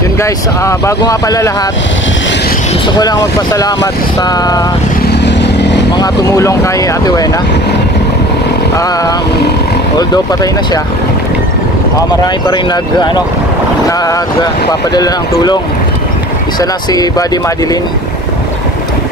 Yun guys, bago nga pala lahat, gusto ko lang magpasalamat sa mga tumulong kay Ate Wena. Although patay na siya, marami pa rin nagpapadala ng tulong. Isa na si Buddy Madeline.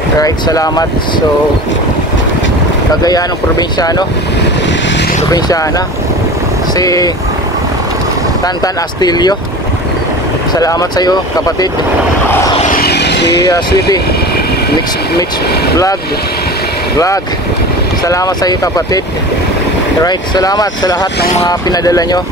Right, salamat. So Cagayan ng probinsyana si Tantan Astilio, salamat sa iyo kapatid. Si Sweetie Mix Vlog, salamat sa iyo kapatid. Right, salamat sa lahat ng mga pinadala nyo.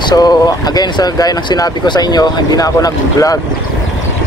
So again, gaya ng sinabi ko sa inyo, hindi na ako nag-vlog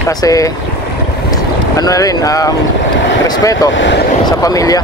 kasi respeto sa pamilya,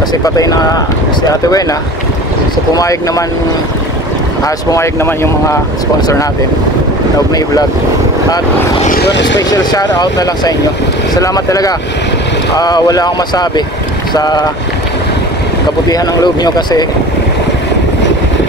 kasi patay na si Ate Wena. So pumayag naman yung mga sponsor natin na huwag na i-vlog. At yun, special shout out na lang sa inyo. Salamat talaga. Wala akong masabi sa kabutihan ng loob nyo, kasi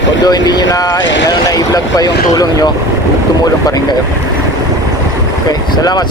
although hindi nyo na i-vlog pa yung tulong nyo, tumulong pa rin kayo. Okay, salamat.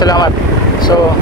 So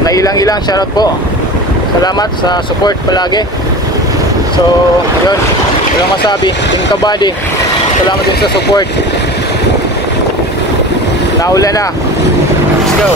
nailang-ilang shoutout po. Salamat sa support palagi. So yun, walang masabi. Team Kabady, salamat din sa support. Naulan na. Let's go.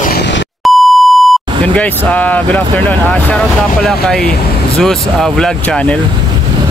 Yun guys, good afternoon. Shoutout na pala kay Zeus Vlog Channel.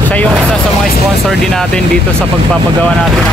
Siya yung isa sa mga sponsor din natin dito sa pagpapagawa natin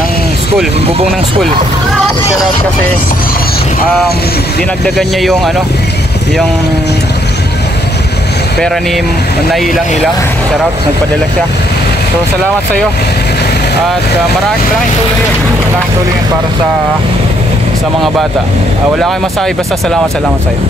ng school, bubong ng school. So, shoutout kasi dinagdagan niya yung pera ni Nailang-ilang. Shoutout, nagpadala siya. So salamat sa iyo. At maraming tulong yun para sa mga bata. Wala kayong masabi, basta salamat sa iyo.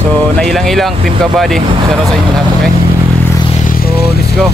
So Nailang-ilang, Team Kabady, shoutout sa inyo lahat. Okay, so let's go.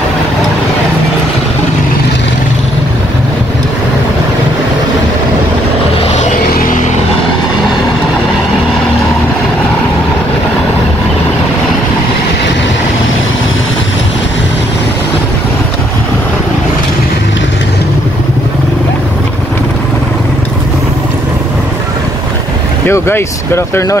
Yo guys, good afternoon.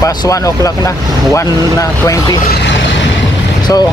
Past 1 o'clock na, 1:20. So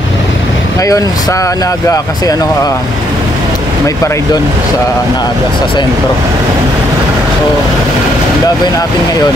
ngayon sa Naga, kasi may parade doon sa Naga, sa sentro. So ang gagawin natin ngayon,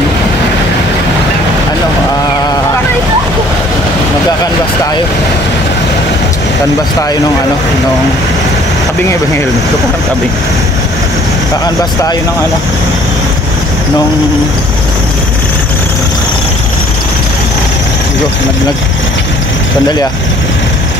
magka-canvas tayo. Canvas tayo nung tabing helmet ko, parang tabing. Kakanvas tayo ng sandali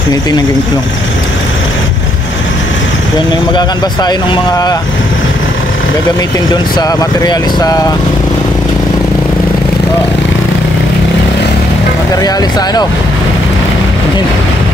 tinitingnan ko yung yun, yung magkakanvas tayo ng mga gagamitin dun sa materialis sa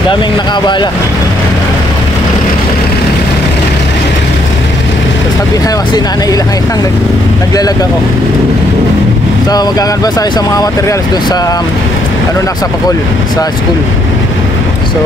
daming nakabala. problema si nanay lang yung naglalag ako. So magkakanvas tayo sa mga materials dun sa ano, nasa Pakol sa school. So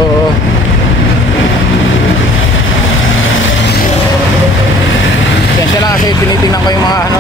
kaya lang kasi tinitingnan ko yung mga ano,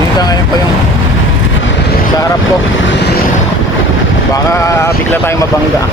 hanggang ngayon pa yung sa harap ko, baka bigla tayong mabangga.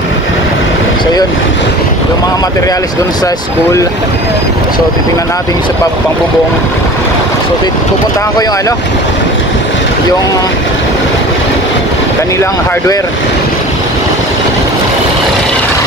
So yun, yung mga materials dun sa school. So titingnan natin sa pangbubong. So pupuntahan ko yung ano, yung kanilang hardware.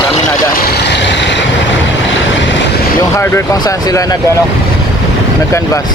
Kami na dyan yung hardware kung saan sila nag-canvas.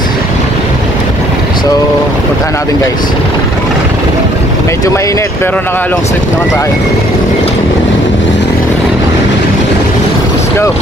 So puntahan natin guys. Medyo mainit pero naka long sleeve naman tayo. Let's go.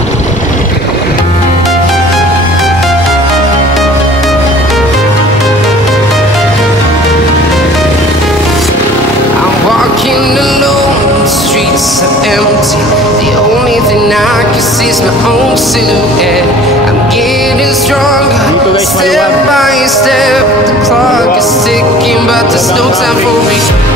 I'm walking alone, the streets are empty. The only thing I can see is my own silhouette. I'm getting stronger, step by step. The clock is ticking, but there's no time for me.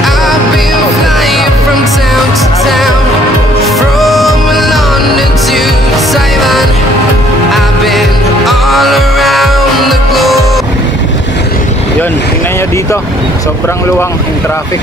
I've been flying from town to town, from London to Taiwan. I've been all around the globe. Yun, tingnan nyo dito, sobrang luwang yung traffic.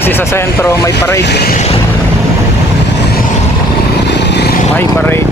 Kasi sa sentro may parade. May parade.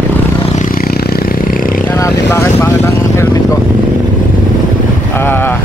Tingnan natin bakit pangit ang helmet ko.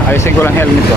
Ayusin ko lang helmet ko.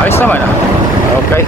Ayos naman ah. Okay.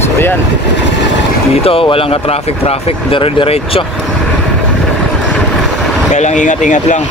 So yan, dito walang ka-traffic, dire-diretso. Kaya lang ingat-ingat lang.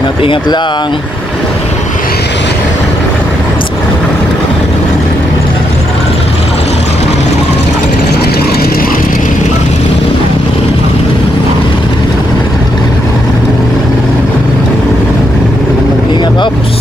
Ingat-ingat lang. Ingat, ops.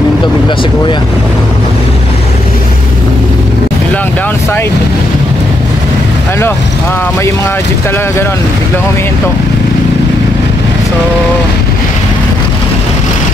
Minto bigla si kuya. Yun lang, downside. Ano, may mga jeep talaga ganon, biglang humihinto. So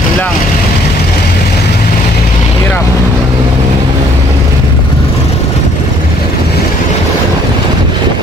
yun lang, hirap.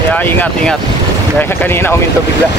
Kaya ingat. Kaya kanina huminto bigla.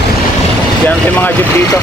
Yan yung mga jeep dito.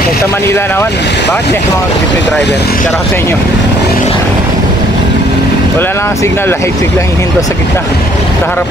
Kaya sa Manila naman, bakit yan mga jeepney driver? Charot sa inyo. Wala lang ang signal, light biglang hihinto sa gitna, sa harap.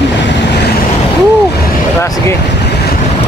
Woo! Tara, sige.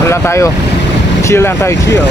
Wala lang tayo. Chill lang tayo, chill.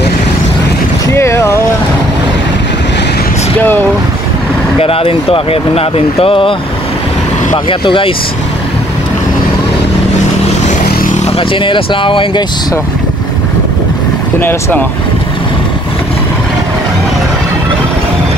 Let's go. Akyatin natin to. Pakyat to guys. Nakachinelas lang ako ngayon guys. So chinelas lang oh.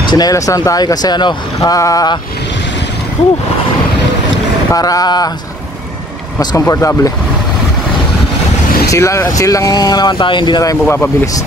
Chinelas lang tayo kasi ano, para mas komportable. Chill lang naman tayo, hindi na tayo magpapabilis.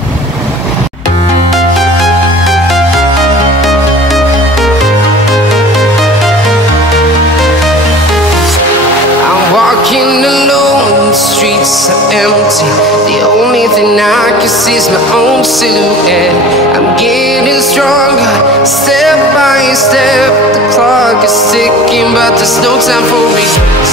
I'm walking alone, the streets are empty. The only thing I can see is my own silhouette. I'm getting stronger, step by step. The clock is ticking, but there's no time for me.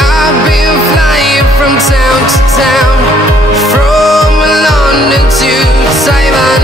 I've been flying from town to town, from London to Taiwan.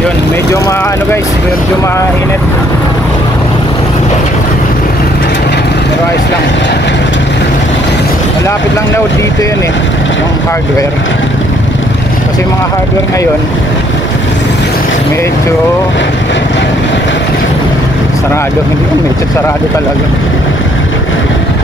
Yun, medyo guys, medyo mainit. Pero ayos lang. Malapit lang daw dito yun eh, yung hardware. Kasi mga hardware ngayon medyo sarado, medyo sarado talaga.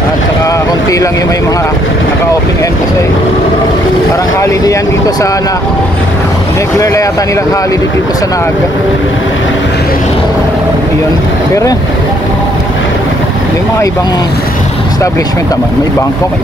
At saka konti lang yung may mga naka-open end kasi parang holiday yan dito sa declare na yata nila holiday dito sa Naga. Yun. Pero yung mga ibang establishment naman, may bangko, may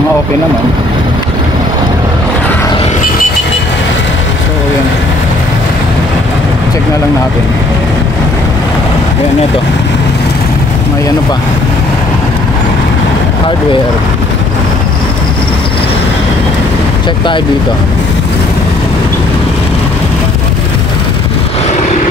mga open naman. So yun, check na lang natin. Ayan, ito may may ano pa, hardware. Check tayo dito.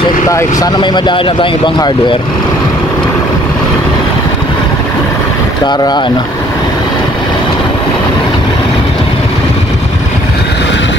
Check tayo. Sana may madaan na tayong ibang hardware para ano.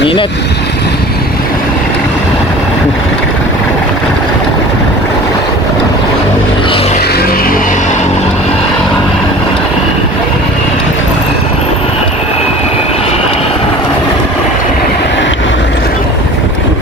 Init.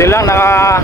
Hindi lang, naka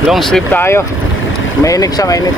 long sleeve tayo. Mainit siya, mainit.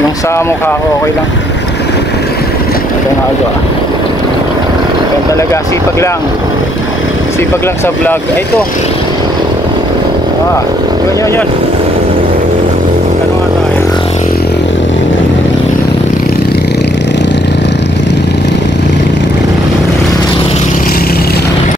Yung sa mukha ko okay lang. Ito nga ako. Yan talaga, sipag lang. Sipag lang sa vlog. Ay, ito. Yun. Ano nga tayo?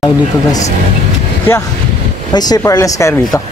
Ay, dito guys. Yeah, may zipperless kayo dito.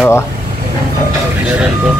Oo. Meron po.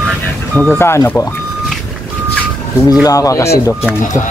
Magkakaano po? Bumili lang ako kasi dok yan ito.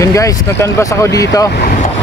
Yun guys, nag-canvas ako dito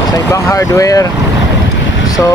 sa ibang hardware. So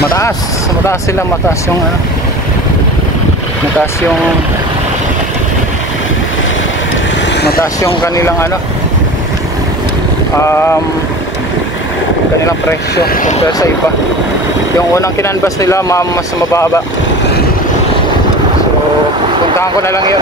mataas sila, mataas yung ano, mataas yung kanilang ano, kanilang presyo compare sa iba. Yung unang kinanvas nila mas mababa, so puntahan ko na lang yun.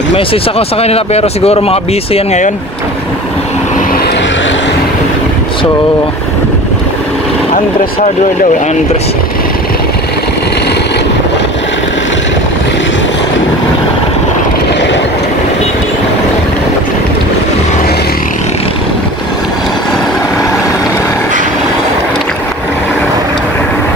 Nag-message ako sa kanila pero siguro mga busy yan ngayon. So Andres Hardware daw, Andres.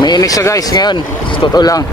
Mainit siya guys ngayon, totoo lang,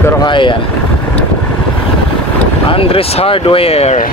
pero kaya yan. Andres Hardware.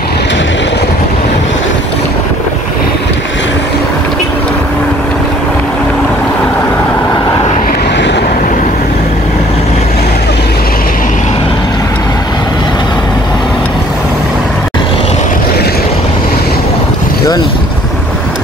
Yun,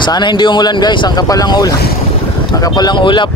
sana hindi umulan guys, ang kapal ng ulap, ang kapal ng ulap.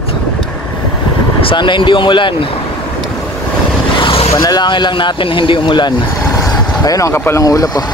Sana hindi umulan. Panalangin lang natin hindi umulan. Ayun, ang kapal ng ulap oh.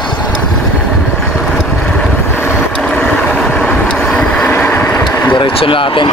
Diretso natin.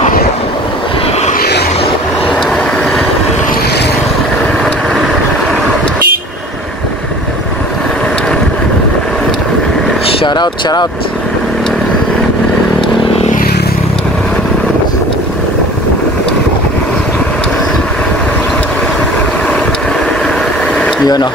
Shout out, shout out. Yun o,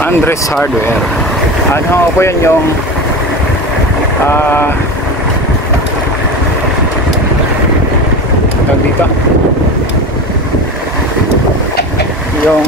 Andres Hardware. Ano po yan yung dito yung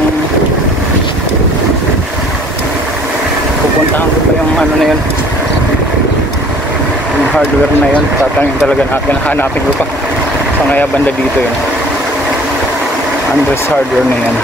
pupuntahan ko pa yung ano na yun, yung hardware na yun. Tatangin talaga natin, hanapin ko pa sa ngaya banda dito yun, Andres Hardware na yan.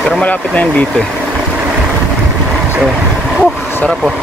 Pero malapit na yan dito eh. So, sarap oh.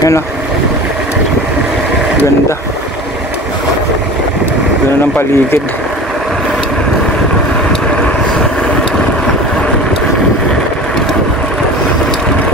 Yan oh. Ganda. Ganda ng paligid.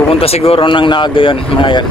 Pupunta siguro ng Naga yun, mga yan.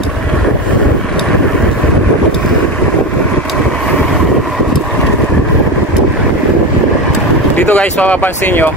Dito guys, mapapansin nyo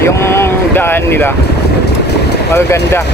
yung daan nila magaganda,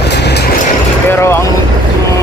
pero ang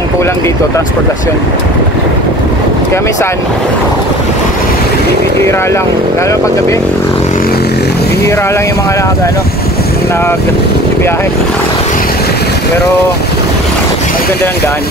kulang dito transportasyon. Kaya minsan bihira lang, lalo pag gabi, bihira lang yung mga nagbiyahe. Pero Ang ganda ng daan.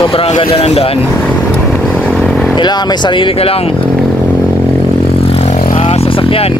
Sobrang ganda ng daan. Kailangan may sarili ka lang sasakyan.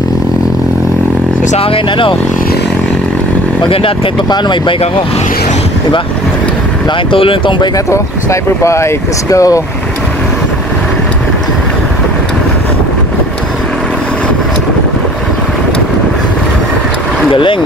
So sa akin maganda at kahit pa paano may bike ako, diba? Laking tulong itong bike na to, Sniper bike. Let's go. Ang galing.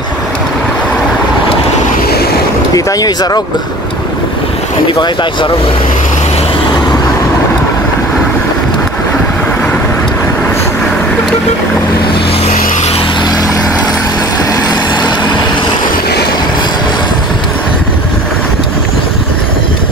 Kita nyo Isarog. Hindi pa kayo tayo Isarog.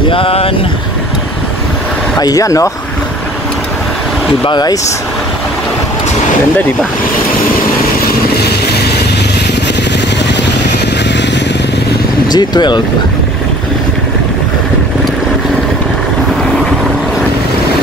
Yan. Ayan no. Diba guys? Ganda diba? G12.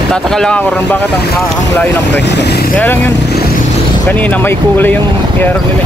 Tataka lang ako rin bakit ang layo ng presyo. Kaya lang yun, kanina may kulay yung yero nila.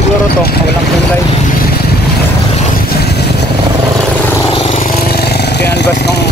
Siguro to, walang kulay. Canvas ng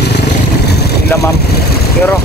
nila ma'am. Pero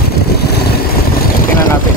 tingnan natin.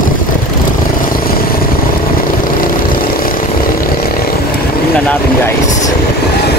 Tingnan natin guys.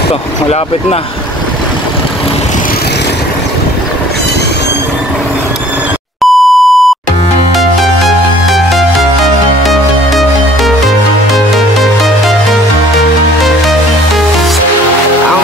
Ito, malapit na.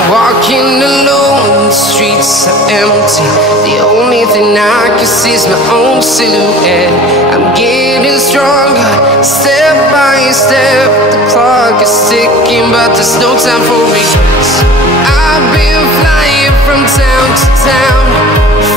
Walking alone, the streets are empty. The only thing I can see is my own silhouette. I'm getting stronger, step by step. The clock is ticking, but there's no time for regrets. I've been flying from town to town,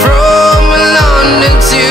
from London to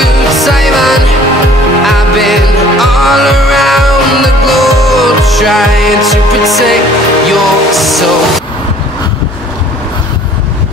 Taiwan. I've been all around the globe, trying to protect your soul.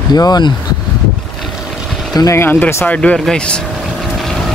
Yun. Ito na yung Andres Hardware guys.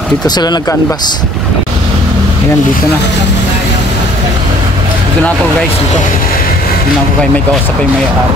Dito sila nag-canvas. Ayan, dito na. Dito na to guys. Dito. Tingnan ko kayo, may kausap yung may-ari.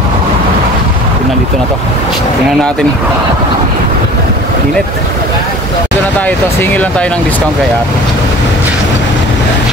Dito na to. Tingnan natin. Init. Dito na tayo. Ito, singil lang tayo ng discount kay ate.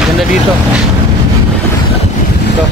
Ganda dito. Ito.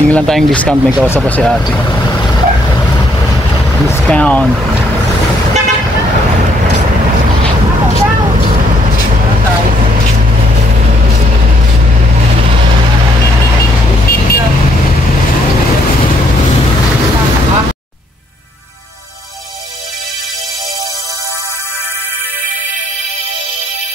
Tingin lang tayong discount, may kausap pa si ate. Discount.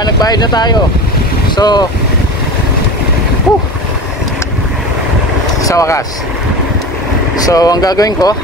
Nagbayad na tayo. So sa wakas. So ang gagawin ko,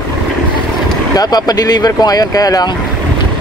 dapat papadeliver ko ngayon, kaya lang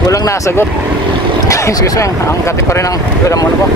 walang nasagot. Excuse me, ang kati pa rin ang pera mo ko.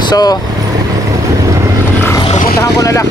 So pupuntahan ko na lang.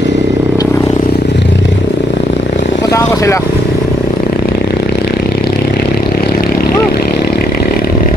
Pupuntahan ko sila.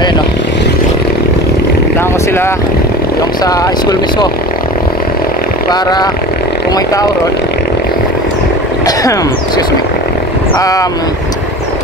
Ayun o. Puntahan ko sila yung sa school mismo para kung may tao ron excuse me,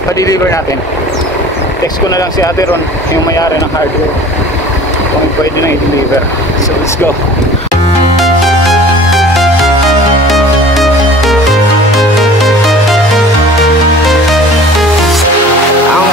pa-deliver natin. Text ko na lang si ate ron, yung may-ari ng hardware, kung pwede na i-deliver. So let's go.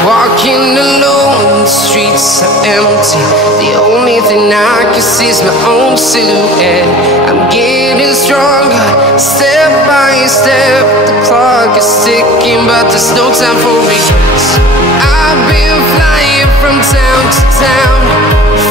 Walking alone, the streets are empty. The only thing I can see is my own silhouette. I'm getting stronger, step by step. The clock is ticking, but there's no time for regrets. I've been flying from town to town,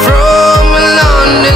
from London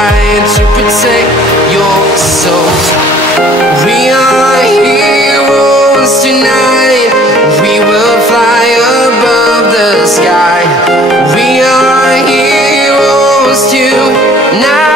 trying to protect your soul. We are heroes tonight. We will fly above the sky. We are heroes tonight.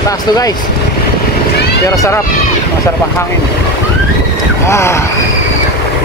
Taas to guys, pero sarap, masarap ang hangin.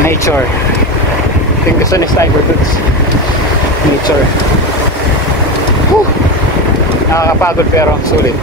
Nature. I think gusto ni Sniper Boots. Nature. Nakakapagod pero sulit.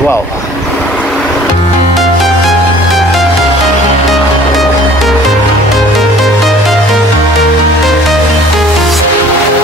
Wow.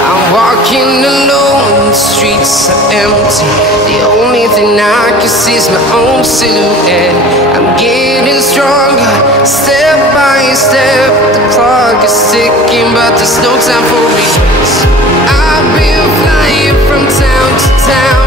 I'm walking alone, the streets are empty. The only thing I can see is my own silhouette. I'm getting stronger, step by step. The clock is ticking, but there's no time for regrets. I've been flying from town to town,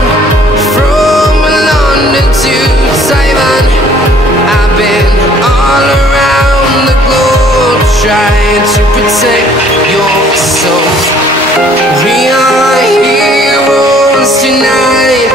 from London to Taiwan. I've been all around the globe, trying to protect your soul. We are heroes tonight.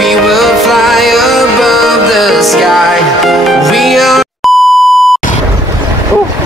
We will fly above the sky. We are.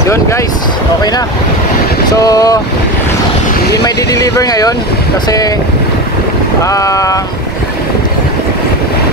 Yun guys, okay na. So hindi may di-deliver ngayon kasi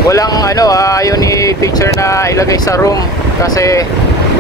walang ayaw ni teacher na ilagay sa room kasi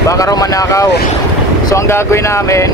baka raw manakaw. So ang gagawin namin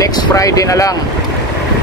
next Friday na lang.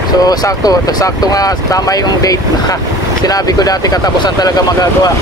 So sakto nga, tama yung date na sinabi ko dati, katapusan talaga magagawa.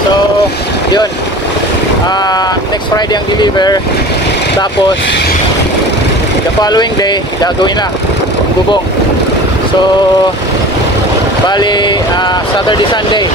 So yun, next Friday ang deliver, tapos the following day gagawin na ang bubong. So bali Saturday Sunday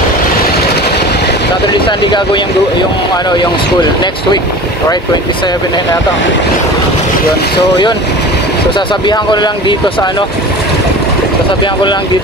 gagawin yung school next week, right? 27 na yata yun. So sasabihan ko lang dito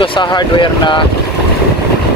sa hardware na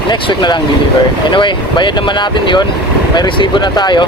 next week na lang deliver. Anyway, bayad naman natin yun, may resibo na tayo.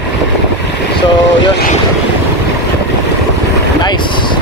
So yun, nice.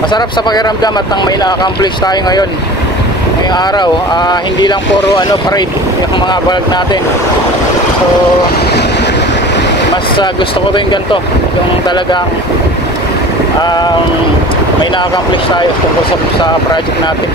Masarap sa pakiramdam at may na-accomplish tayo ngayong araw. Hindi lang puro parade yung mga vlog natin. So mas gusto ko rin ganito, yung talagang may na-accomplish tayo tungkol sa project natin.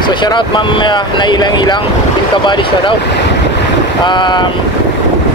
So shout out ma'am na ilang Team Kabady, shout out sa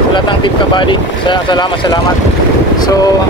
lahat ng Team Kabady. Salamat. So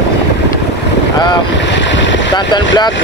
Tantan Vlog,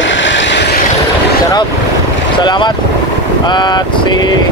shout out, salamat. At si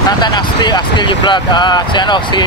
Tantan Astilio Vlog, si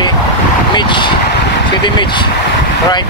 Mitch, right,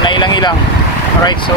na ilang. Alright, so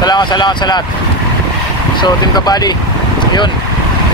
salamat sa lahat. So Team Kabady, yun.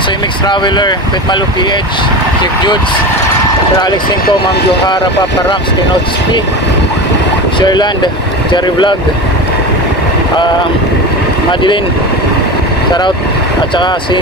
So yung Mix Traveler, Pet Malu PH, Chief Judes, Sir Alex Cinco, Ma'am Johara, Papa Rams, Kinotski, Sherland, Cherry Vlog, Madeline, shout out. At saka si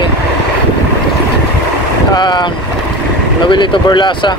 Novelito Borlasa,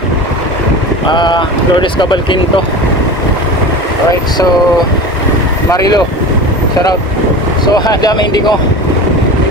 Lourdes Cabalquinto. Alright, so Marilo, shout out. So dami, hindi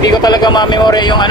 ko talaga ma-memory yung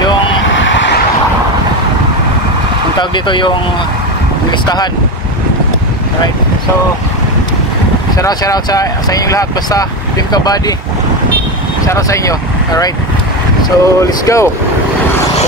yung tawag dito, yung listahan. Alright, so shout out sa inyong lahat, basta Team Kabady, shout out sa inyo. Alright, so let's go.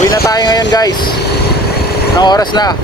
Uwi na tayo ngayon guys. Anong oras na?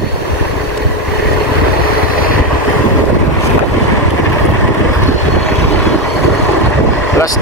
Plus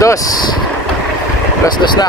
dos na,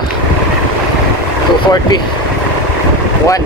2:41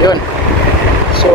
yun. So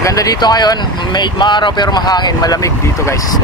maganda dito ngayon, may maaraw pero mahangin, malamig dito guys,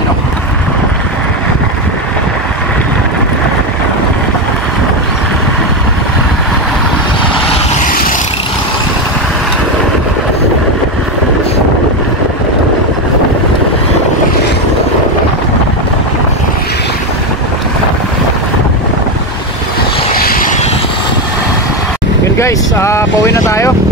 guys, pauwi na tayo.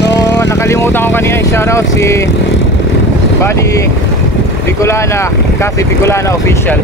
So nakalimutan ko kanina i-shoutout si Buddy Bicolana, Kasi Bicolana Official.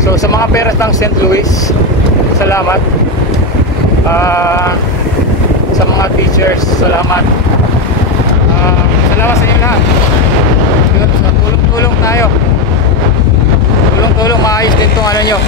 So sa mga peras ng St. Louis, salamat. Sa mga teachers, salamat. Salamat sa inyo lahat. Yun, so, tulong-tulong tayo. Tulong-tulong, maayos din itong ano nyo.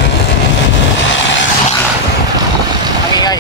Ang ingay.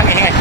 Ang ingay.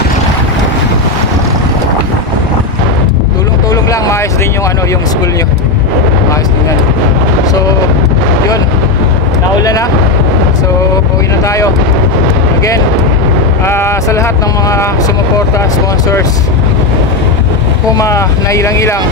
Tulong-tulong lang, maayos din yung ano, yung school nyo. Maayos din yan. So, yun. Naulan na. So, uwi na tayo. Again, sa lahat ng mga sumuporta, sponsors, Puma, nailang-ilang.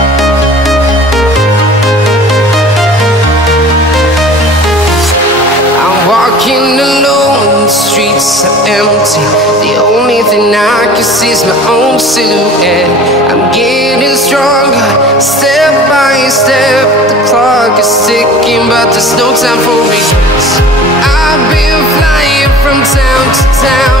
I'm walking alone, the streets are empty. The only thing I can see is my own silhouette. I'm getting stronger, step by step. The clock is ticking, but there's no time for regrets. I've been flying from town to town,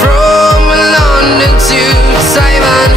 from London to Taiwan.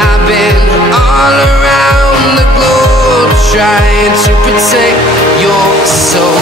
I've been all around the globe, trying to protect your soul.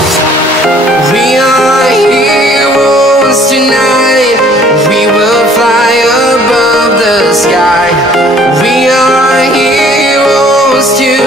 We are heroes tonight. We will fly above the sky. We are heroes tonight.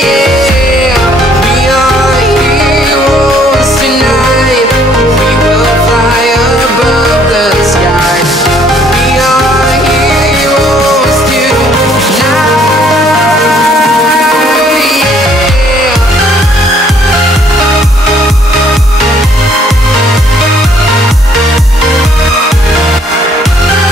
Yeah. We are heroes tonight. We will fly above the sky. We are heroes tonight.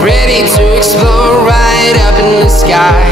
Ready to explore right up in the sky.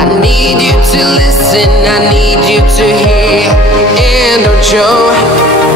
I need you to listen, I need you to hear, and don't show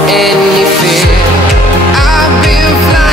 any fear. I've been flying